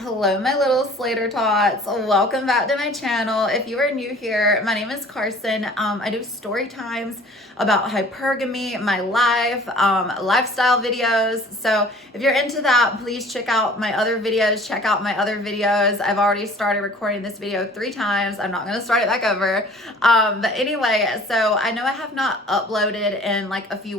Hello, my little Slater tots. Welcome back to my channel. If you are new here, my name is Carson. I do story times about hypergamy, my life, lifestyle videos. So if you're into that, please check out my other videos. I've already started recording this video 3 times. I'm not going to start it back over. But anyway, so I know I have not uploaded in like a few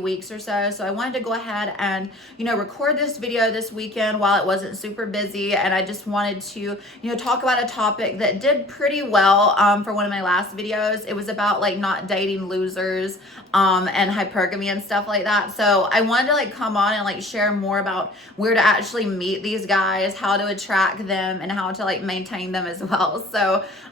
weeks or so. So I wanted to go ahead and, record this video this weekend while it wasn't super busy. And I just wanted to, talk about a topic that did pretty well for one of my last videos. It was about like not dating losers and hypergamy and stuff like that. So I wanted to like come on and like share more about where to actually meet these guys, how to attract them, and how to like maintain them as well. So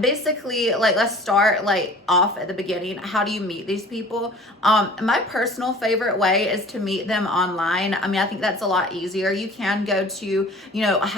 basically, like, let's start like off at the beginning. How do you meet these people? My personal favorite way is to meet them online. I mean, I think that's a lot easier. You can go to,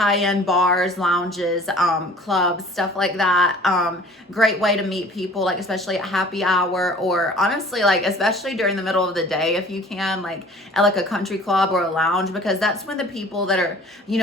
high-end bars, lounges, clubs, stuff like that. Great way to meet people, like especially at happy hour, or honestly, like especially during the middle of the day, if you can, like at like a country club or a lounge, because that's when the people that are,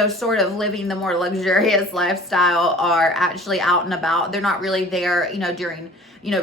sort of living the more luxurious lifestyle are actually out and about. They're not really there, during,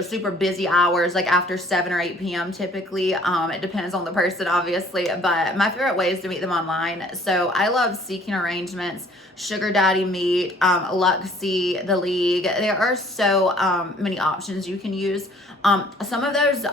super busy hours, like after 7 or 8 p.m. typically. It depends on the person, obviously, but my favorite way is to meet them online. So I love Seeking Arrangements, Sugar Daddy Meet, Luxy, The League. There are so many options you can use. Some of those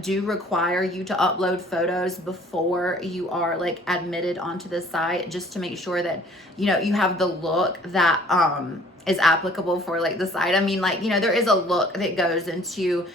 do require you to upload photos before you are like admitted onto the site, just to make sure that, you have the look that is applicable for like the site. I mean, like, there is a look that goes into,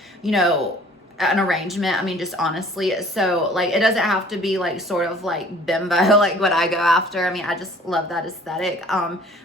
an arrangement. I mean, just honestly. So like, it doesn't have to be like sort of like bimbo, like what I go after. I mean, I just love that aesthetic.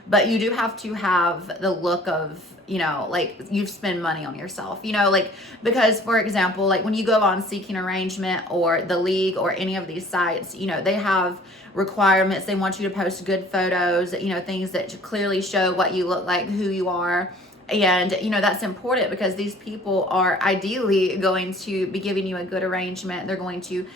But you do have to have the look of, like you've spent money on yourself, like, because for example, like when you go on Seeking Arrangement or The League or any of these sites, they have requirements. They want you to post good photos, things that clearly show what you look like, who you are. And, that's important because these people are ideally going to be giving you a good arrangement. They're going to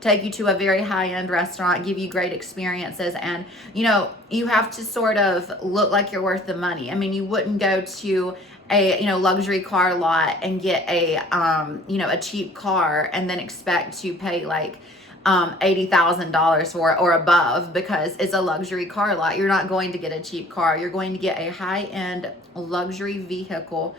take you to a very high-end restaurant, give you great experiences. And, you have to sort of look like you're worth the money. I mean, you wouldn't go to a luxury car lot and get a cheap car and then expect to pay like $80,000 for it or above, because it's a luxury car lot. You're not going to get a cheap car. You're going to get a high-end luxury vehicle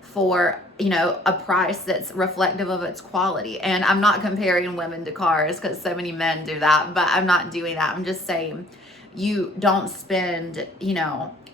for, a price that's reflective of its quality. And I'm not comparing women to cars because so many men do that, but I'm not doing that. I'm just saying you don't spend,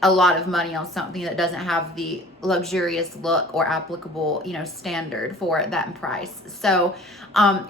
a lot of money on something that doesn't have the luxurious look or applicable, standard for that price. So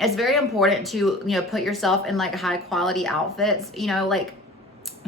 it's very important to, put yourself in like high quality outfits, like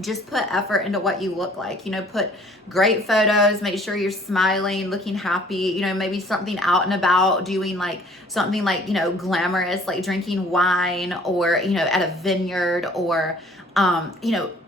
just put effort into what you look like, put great photos, make sure you're smiling, looking happy, maybe something out and about, doing like something like, glamorous, like drinking wine or, at a vineyard, or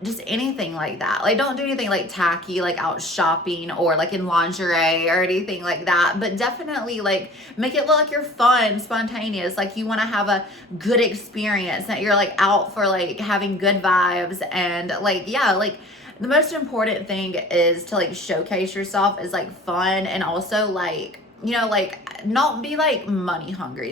just anything like that. Like, don't do anything like tacky, like out shopping or like in lingerie or anything like that. But definitely like make it look like you're fun, spontaneous. Like you want to have a good experience, that you're like out for like having good vibes. And like, yeah, like the most important thing is to like showcase yourself as like fun, and also like, like not be like money hungry.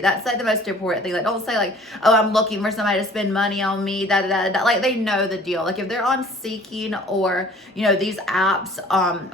That's like the most important thing. Like, don't say like, oh, I'm looking for somebody to spend money on me, da da da da. Like, they know the deal. Like if they're on Seeking or, these apps,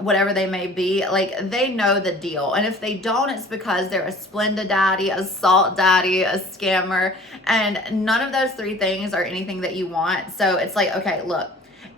whatever they may be, like they know the deal. And if they don't, it's because they're a Splenda daddy, a salt daddy, a scammer, and none of those 3 things are anything that you want. So it's like, okay, look,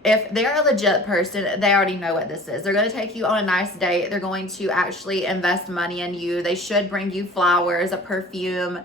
if they're a legit person, they already know what this is. They're going to take you on a nice date. They're going to actually invest money in you. They should bring you flowers, a perfume,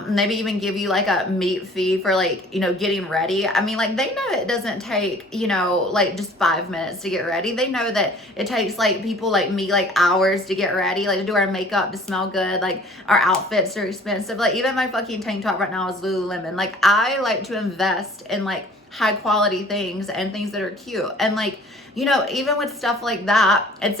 maybe even give you like a meet fee for like, getting ready. I mean, like they know it doesn't take, like just 5 minutes to get ready. They know that it takes like people like me, like hours to get ready, like to do our makeup, to smell good. Like our outfits are expensive. Like even my fucking tank top right now is Lululemon. Like I like to invest in like high quality things and things that are cute. And like, even with stuff like that, it's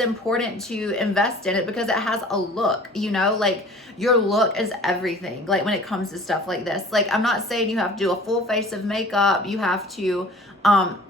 important to invest in it because it has a look, like your look is everything. Like when it comes to stuff like this, like I'm not saying you have to do a full face of makeup, you have to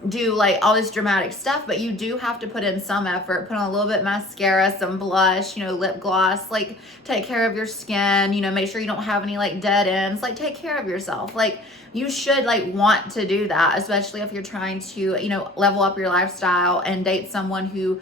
do like all this dramatic stuff, but you do have to put in some effort, put on a little bit of mascara, some blush, lip gloss, like take care of your skin, make sure you don't have any like dead ends, like take care of yourself. Like you should like want to do that, especially if you're trying to, level up your lifestyle and date someone who,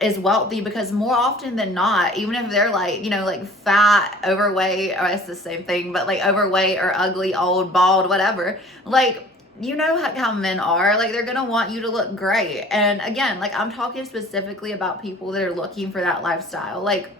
is wealthy, because more often than not, even if they're like, like fat, overweight, or it's the same thing, but like overweight or ugly, old, bald, whatever, like, how men are, like they're gonna want you to look great. And again, like I'm talking specifically about people that are looking for that lifestyle. Like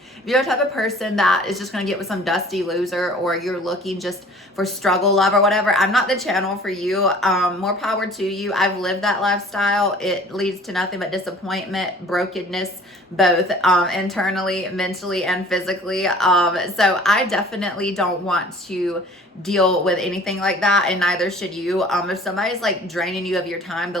if you're the type of person that is just going to get with some dusty loser, or you're looking just for struggle love or whatever, I'm not the channel for you. More power to you. I've lived that lifestyle. It leads to nothing but disappointment, brokenness, both internally, mentally, and physically. So I definitely don't want to deal with anything like that, and neither should you. If somebody's like draining you of your time, the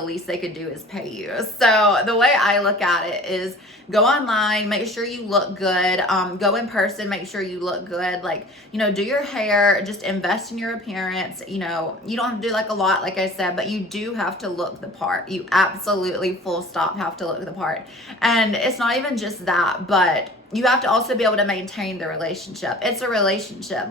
least they could do is pay you. So the way I look at it is go online, make sure you look good, go in person, make sure you look good, like, do your hair, just invest in your appearance. You don't have to do like a lot, like I said, but you do have to look the part. You absolutely full stop have to look the part. And it's not even just that, but you have to also be able to maintain the relationship. It's a relationship.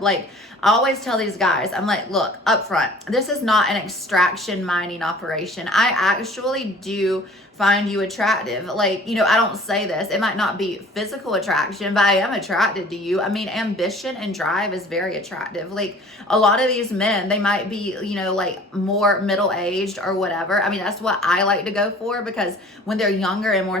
Like I always tell these guys, I'm like, look, up front, this is not an extraction mining operation. I actually do find you attractive. Like, I don't say this. It might not be physical attraction, but I am attracted to you. I mean, ambition and drive is very attractive. Like a lot of these men, they might be, like more middle-aged or whatever. I mean, that's what I like to go for, because when they're younger and more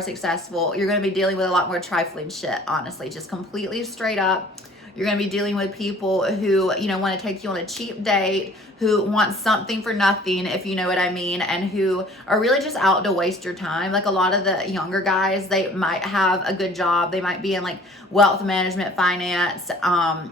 successful, you're going to be dealing with a lot more trifling shit, honestly, just completely straight up. You're going to be dealing with people who, want to take you on a cheap date, who want something for nothing, if you know what I mean, and who are really just out to waste your time. Like a lot of the younger guys, they might have a good job. They might be in like wealth management, finance,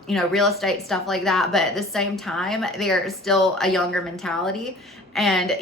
real estate, stuff like that. But at the same time, they're still a younger mentality. And,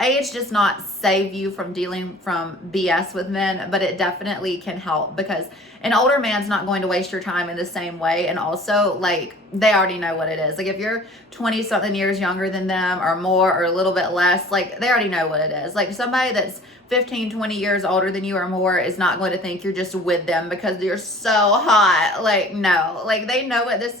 age does not save you from dealing from BS with men, but it definitely can help, because an older man's not going to waste your time in the same way. And also, like, they already know what it is. Like if you're 20 something years younger than them or more or a little bit less, like they already know what it is. Like somebody that's 15, 20 years older than you or more is not going to think you're just with them because you're so hot. Like, no, like they know what this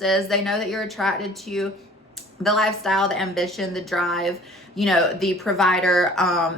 is. They know that you're attracted to the lifestyle, the ambition, the drive, the provider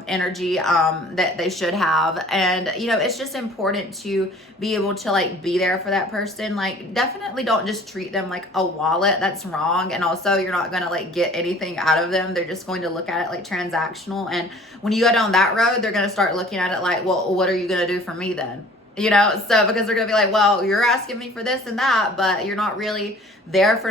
energy that they should have. And, it's just important to be able to like be there for that person. Like definitely don't just treat them like a wallet. That's wrong. And also you're not going to like get anything out of them. They're just going to look at it like transactional. And when you go down that road, they're going to start looking at it like, well, what are you going to do for me then? So because they're going to be like, well, you're asking me for this and that, but you're not really there for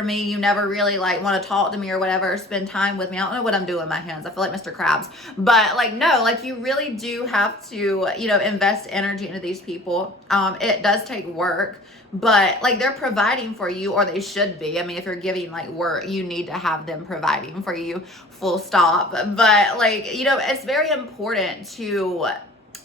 me. You never really like want to talk to me or whatever, or spend time with me. I don't know what I'm doing with my hands. I feel like Mr. Krabs, but like, no, like you really do have to, invest energy into these people. It does take work, but like they're providing for you, or they should be. I mean, if you're giving like work, you need to have them providing for you, full stop. But like, it's very important to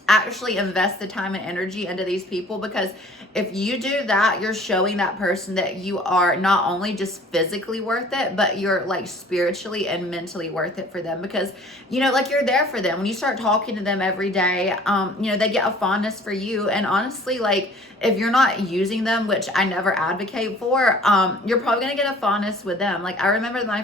actually invest the time and energy into these people, because if you do that, you're showing that person that you are not only just physically worth it, but you're like spiritually and mentally worth it for them, because like you're there for them. When you start talking to them every day, they get a fondness for you. And honestly, like if you're not using them, which I never advocate for, you're probably gonna get a fondness with them. Like I remember my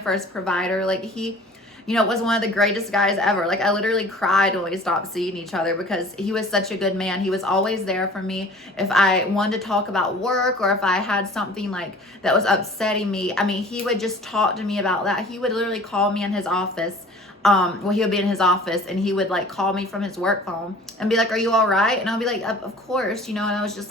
first provider, like he was one of the greatest guys ever. Like I literally cried when we stopped seeing each other, because he was such a good man. He was always there for me. If I wanted to talk about work, or if I had something like that was upsetting me, I mean, he would just talk to me about that. He would literally call me in his office. He would be in his office, and he would like call me from his work phone and be like, are you all right? And I'll be like, of course, and I was just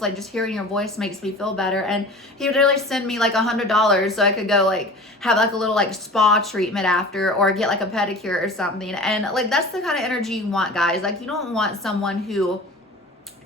like, just hearing your voice makes me feel better. And he would literally send me like $100 so I could go like have like a little like spa treatment after, or get like a pedicure or something. And like, that's the kind of energy you want, guys. Like you don't want someone who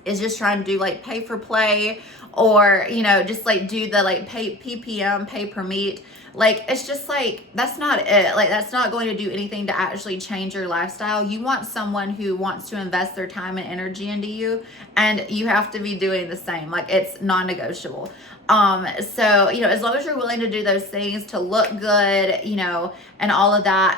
is just trying to do like pay for play, or you know, just like do the like pay PPM, pay per meet. Like, it's just like, that's not it. Like, that's not going to do anything to actually change your lifestyle. You want someone who wants to invest their time and energy into you, and you have to be doing the same. Like, it's non-negotiable. So, you know, as long as you're willing to do those things to look good, you know, and all of that,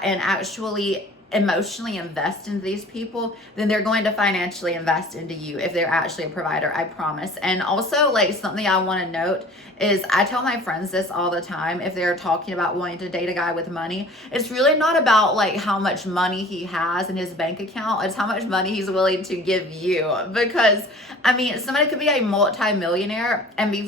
and actually emotionally invest into these people, then they're going to financially invest into you if they're actually a provider, I promise. And also, like, something I want to note is, I tell my friends this all the time if they're talking about wanting to date a guy with money. It's really not about like how much money he has in his bank account, it's how much money he's willing to give you. Because I mean, somebody could be a multi-millionaire and be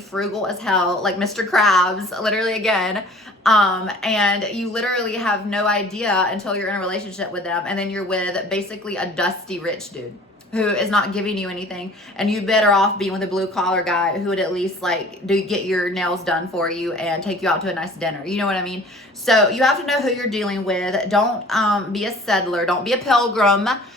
frugal as hell, like Mr. Krabs, literally, again, and you literally have no idea until you're in a relationship with them, and then you're with basically a dusty rich dude who is not giving you anything, and you better off being with a blue collar guy who would at least like get your nails done for you and take you out to a nice dinner. You know what I mean? So you have to know who you're dealing with. Don't be a settler. Don't be a pilgrim.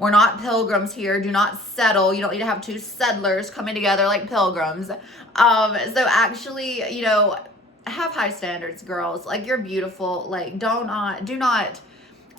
We're not pilgrims here. Do not settle. You don't need to have two settlers coming together like pilgrims. So actually, you know, have high standards, girls. Like, you're beautiful. Like, do not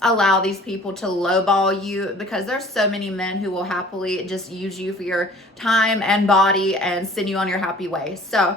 allow these people to lowball you, because there's so many men who will happily just use you for your time and body and send you on your happy way. So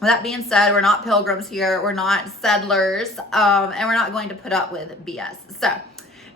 with that being said, we're not pilgrims here. We're not settlers, and we're not going to put up with BS. So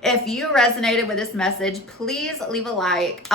if you resonated with this message, please leave a like.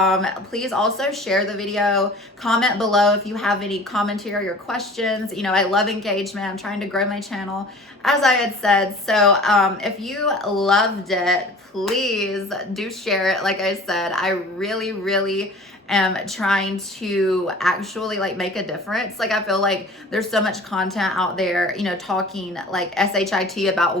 Please also share the video. Comment below if you have any commentary or questions. You know, I love engagement. I'm trying to grow my channel, as I had said. So if you loved it, please do share it. Like I said, I really am trying to actually like make a difference. Like, I feel like there's so much content out there, you know, talking like shit about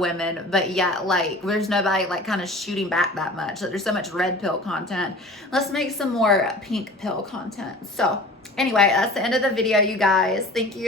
women, but yet like there's nobody like kind of shooting back that much. Like, there's so much red pill content. Let's make some more pink pill content. So anyway, that's the end of the video, you guys. Thank you.